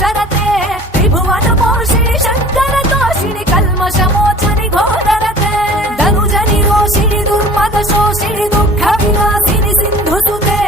हर्षरते त्रिभुवन पोषिणि शंकर तोषिणि कल्मषमोचनि घोररते धनुजनि रोषिणि दुर्मद शोषिणि दुःख विनाशिनि सिन्धुसुते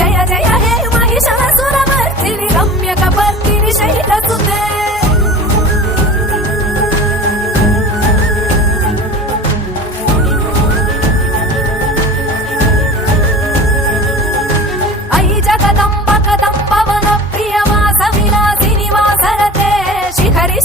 जय जय हे महिषासुरमर्दिनि रम्यकपर्दिनि शैलसुते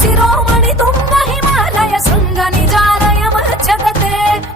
शिरोमणि तुंग हिमालय शृंग निजालय मज्जगते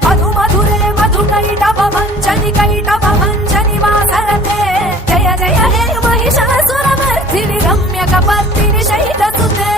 मधु मधुरे मधुकैटभ भञ्जनि कैटभ भञ्जनि वासरते जय जय हे महिषासुरमर्दिनि रम्यकपर्दिनि शैलसुते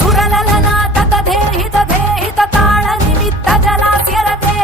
सुरललना तत देहि तदेहित ताळ निमित्त जलास्यरते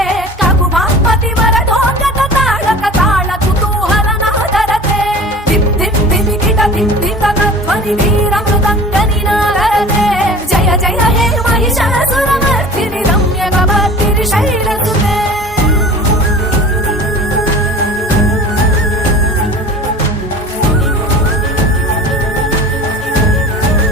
वरदोगत ताळक ताळ कुतूहल नादरते धिम धिम धिमिकिट धिम धितध्वनि धीर मृदङ्गनि नादरते जय जय हे महिषासुरमर्दिनि रम्यकपर्दिनि शैलसुते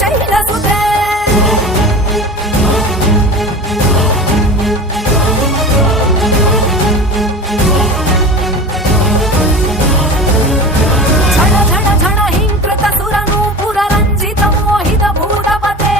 शैलसुते झण झण झण हिंकृत सुरनूपुर रञ्जित मोहित भूतपते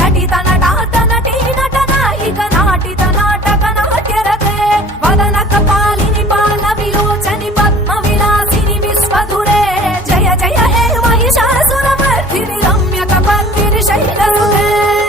नटित नटात नटी नट नायिक नाटित नाटक नाट्यरते वदन कपालिनि बाल विलोचनि पद्म विलासिनि विश्वधुरे जय जय हे महिषासुरमर्दिनि रम्यकपर्दिनि शैलसुते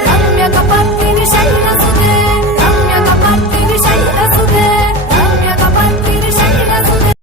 रम्यकपर्दिनि शैलसुते रम्यकपर्दिनि शैलसुते रम्यकपर्दिनि शैलसुते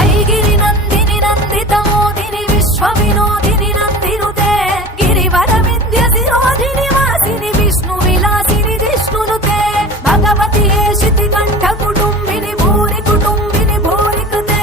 ऐगिरि नन्दिनि नन्दित मोदिनि विश्वविनोदिनि नन्दिनुते गिरिवर विद्य शिरोधिनि वासिनि विष्णु विलासिनि जिष्णुनुते भगवति हे शितिकण्ठ कुटुम्बिनि भूरि कुटुम्बिनि भूरि कृते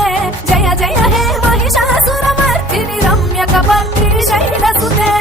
जय जय हे महिषासुरमर्दिनि रम्यकपर्दिनि शैलसुते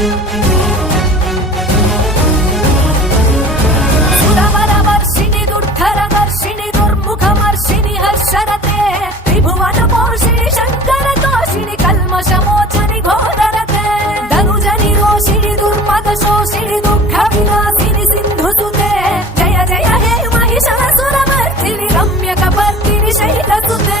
सुरवरवर्षिणि दुर्धरदर्शिनि दुर्मुखमर्षिणि हर्षरते त्रिभुवन पोषिणि शंकर तोषिणि कल्मषमोचनि घोररते धनुजनि रोषिणि दुर्मद शोषिणि दुःख विनाशिनि सिन्धुसुते जय जय हे महिषासुरमर्दिनि रम्यकपर्दिनि शैलसुते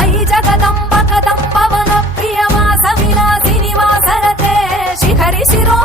अयि जगदम्ब कदम्ब वन प्रिय वास विलासिनि वासरते शिखरि शिरो